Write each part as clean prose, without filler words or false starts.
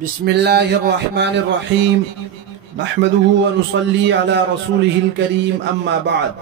بسم اللہ الرحمن الرحیم نحمده ونصلی علی رسولہ الکریم اما بعد۔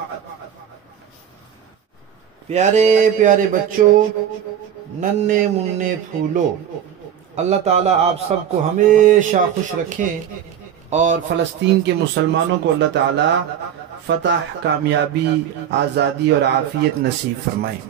پیارے پیارے بچوں، ننھے منھے پھولو، اللہ تعالیٰ آپ سب کو ہمیشہ خوش رکھیں اور فلسطین کے مسلمانوں کو اللہ تعالیٰ فتح، کامیابی، آزادی اور عافیت نصیب فرمائیں۔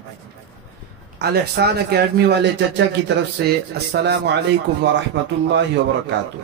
الاحسان اکیڈمی والے چچا کی طرف سے السلام علیکم ورحمۃ اللہ وبرکاتہ۔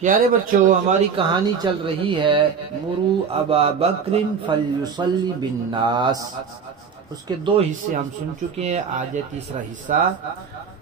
پیارے بچوں، ہماری کہانی چل رہی ہے مرو ابا بکر فلیصلی بالناس۔ اس کے دو حصے ہم سن چکے ہیں، آج ہے تیسرا حصہ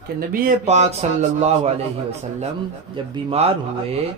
کہ نبی پاک صلی اللہ علیہ وسلم جب بیمار ہوئے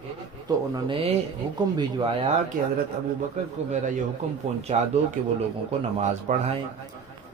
تو انہوں نے حکم بھجوایا کہ حضرت ابو بکر کو میرا یہ حکم پہنچا دو کہ وہ لوگوں کو نماز پڑھائیں۔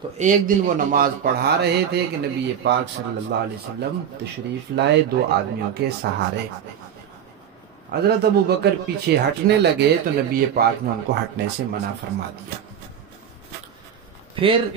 تو ایک دن وہ نماز پڑھا رہے تھے کہ نبی پاک صلی اللہ علیہ وسلم تشریف لائے دو آدمیوں کے سہارے۔ حضرت ابو بکر پیچھے ہٹنے لگے تو نبی پاک نے ان کو ہٹنے سے منع فرما دیا۔ پھر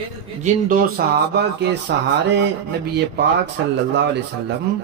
جن دو صحابہ کے سہارے نبی پاک صلی اللہ علیہ وسلم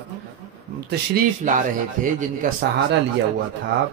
تشریف لا رہے تھے، جن کا سہارا لیا ہوا تھا،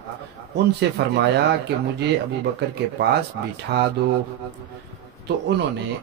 ان سے فرمایا کہ مجھے ابو بکر کے پاس بٹھا دو۔ تو انہوں نے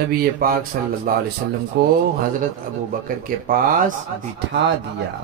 نبی پاک صلی اللہ علیہ وسلم کو حضرت ابو بکر کے پاس بٹھا دیا۔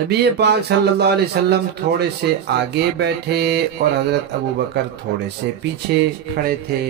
نبی پاک صلی اللہ علیہ وسلم تھوڑے سے آگے بیٹھے اور حضرت ابو بکر تھوڑے سے پیچھے کھڑے تھے۔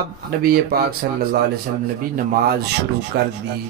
اب نبی پاک صلی اللہ علیہ وسلم نے بھی نماز شروع کر دی۔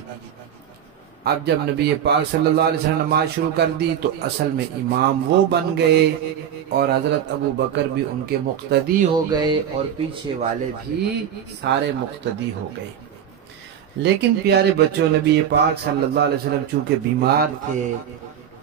اب جب نبی پاک صلی اللہ علیہ وسلم نماز شروع کر دی تو اصل میں امام وہ بن گئے اور حضرت ابو بکر بھی ان کے مقتدی ہو گئے اور پیچھے والے بھی سارے مقتدی ہو گئے۔ لیکن پیارے بچوں، نبی پاک صلی اللہ علیہ وسلم چونکہ بیمار تھے،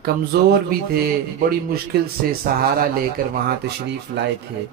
کمزور بھی تھے، بڑی مشکل سے سہارا لے کر وہاں تشریف لائے تھے،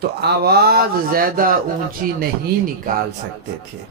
تو آواز زیادہ اونچی نہیں نکال سکتے تھے۔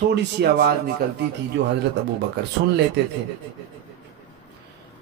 تھوڑی سی آواز نکلتی تھی جو حضرت ابو بکر سن لیتے تھے۔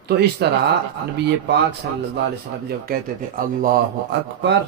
تو اس طرح نبی پاک صلی اللہ علیہ وسلم جب کہتے تھے اللہ اکبر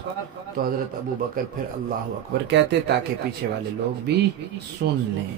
تو حضرت ابو بکر پھر اللہ اکبر کہتے تاکہ پیچھے والے لوگ بھی سن لیں۔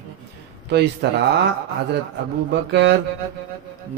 تو اس طرح حضرت ابو بکر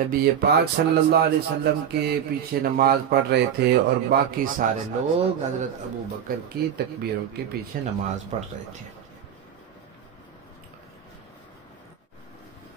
نبی پاک صلی اللہ علیہ وسلم کے پیچھے نماز پڑھ رہے تھے اور باقی سارے لوگ حضرت ابو بکر کی تکبیروں کے پیچھے نماز پڑھ رہے تھے۔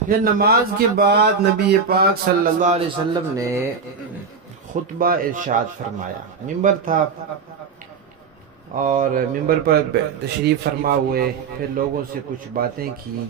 پھر نماز کے بعد نبی پاک صلی اللہ علیہ وسلم نے خطبہ ارشاد فرمایا۔ ممبر تھا اور ممبر پر تشریف فرما ہوئے، پھر لوگوں سے کچھ باتیں کی۔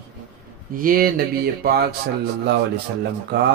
یہ نبی پاک صلی اللہ علیہ وسلم کا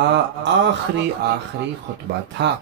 آخری خطبہ تھا،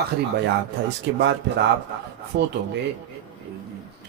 آخری بیان تھا۔ اس کے بعد پھر آپ فوت ہو گئے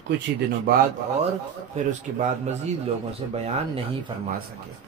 کچھ ہی دنوں بعد، اور پھر اس کے بعد مزید لوگوں سے بیان نہیں فرما سکے۔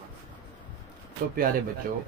تو پیارے بچوں،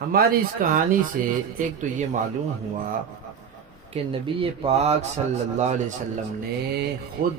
ہماری اس کہانی سے ایک تو یہ معلوم ہوا کہ نبی پاک صلی اللہ علیہ وسلم نے خود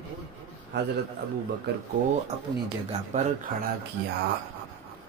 حضرت ابو بکر کو اپنی جگہ پر کھڑا کیا۔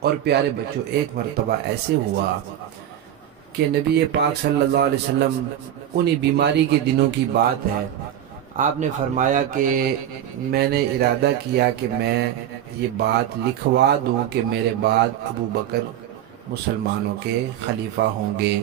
اور پیارے بچوں، ایک مرتبہ ایسے ہوا کہ نبی پاک صلی اللہ علیہ وسلم انہی بیماری کے دنوں کی بات ہے، آپ نے فرمایا کہ میں نے ارادہ کیا کہ میں یہ بات لکھوا دوں کہ میرے بعد ابو بکر مسلمانوں کے خلیفہ ہوں گے،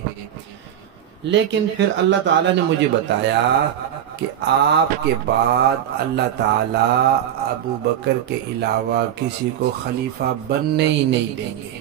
لیکن پھر اللہ تعالیٰ نے مجھے بتایا کہ آپ کے بعد اللہ تعالیٰ ابو بکر کے علاوہ کسی کو خلیفہ بننے ہی نہیں دیں گے،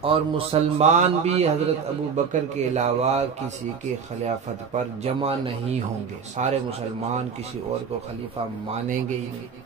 اور مسلمان بھی حضرت ابو بکر کے علاوہ کسی کے خلافت پر جمع نہیں ہوں گے، سارے مسلمان کسی اور کو خلیفہ مانیں گے ہی نہیں۔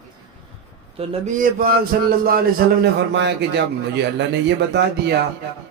تو نبی پاک صلی اللہ علیہ وسلم نے فرمایا کہ جب مجھے اللہ نے یہ بتا دیا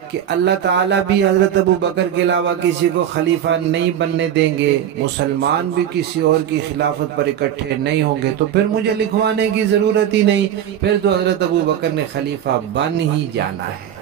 کہ اللہ تعالیٰ بھی حضرت ابو بکر کے علاوہ کسی کو خلیفہ نہیں بننے دیں گے، مسلمان بھی کسی اور کی خلافت پر اکٹھے نہیں ہوں گے، تو پھر مجھے لکھوانے کی ضرورت ہی نہیں، پھر تو حضرت ابو بکر نے خلیفہ بن ہی جانا ہے۔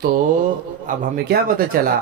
تو اب ہمیں کیا پتہ چلا؟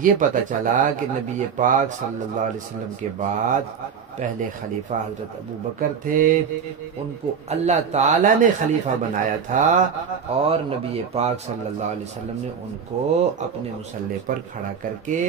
یہ پتہ چلا کہ نبی پاک صلی اللہ علیہ وسلم کے بعد پہلے خلیفہ حضرت ابو بکر تھے، ان کو اللہ تعالیٰ نے خلیفہ بنایا تھا، اور نبی پاک صلی اللہ علیہ وسلم نے ان کو اپنے مصلی پر کھڑا کر کے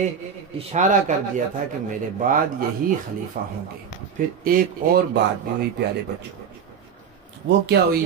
اشارہ کر دیا تھا کہ میرے بعد یہی خلیفہ ہوں گے۔ پھر ایک اور بات بھی ہوئی پیارے بچوں، وہ کیا ہوئی،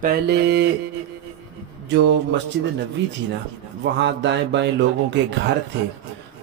پہلے جو مسجد نبوی تھی نا، وہاں دائیں بائیں لوگوں کے گھر تھے،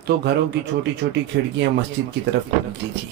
تو گھروں کی چھوٹی چھوٹی کھڑکیاں مسجد کی طرف کھلتی تھی۔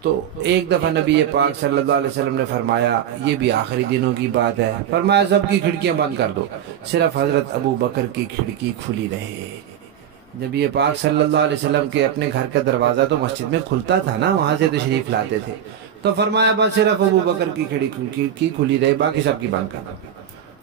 تو ایک دفعہ نبی پاک صلی اللہ علیہ وسلم نے فرمایا، یہ بھی آخری دنوں کی بات ہے، فرمایا سب کی کھڑکیاں بند کر دو، صرف حضرت ابو بکر کی کھڑکی کھلی رہے۔ نبی پاک صلی اللہ علیہ وسلم کے اپنے گھر کا دروازہ تو مسجد میں کھلتا تھا نا، وہاں سے تشریف لاتے تھے، تو فرمایا بس صرف ابو بکر کی کھڑکی کھلی رہے، باقی سب کی بند کر دو۔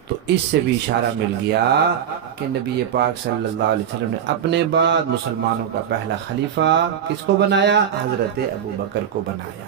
تو اس سے بھی اشارہ مل گیا کہ نبی پاک صلی اللہ علیہ وسلم نے اپنے بعد مسلمانوں کا پہلا خلیفہ کس کو بنایا؟ حضرت ابو بکر کو بنایا۔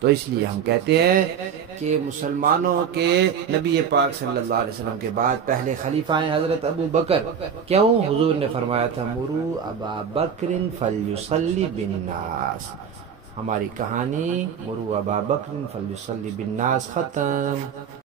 تو اس لیے ہم کہتے ہیں کہ مسلمانوں کے نبی پاک صلی اللہ علیہ وسلم کے بعد پہلے خلیفہ ہیں حضرت ابو بکر۔ کیوں؟ حضور نے فرمایا تھا مرو ابا بکر فلیصلی بالناس۔ ہماری کہانی مرو ابا بکر فلیصلی بالناس ختم۔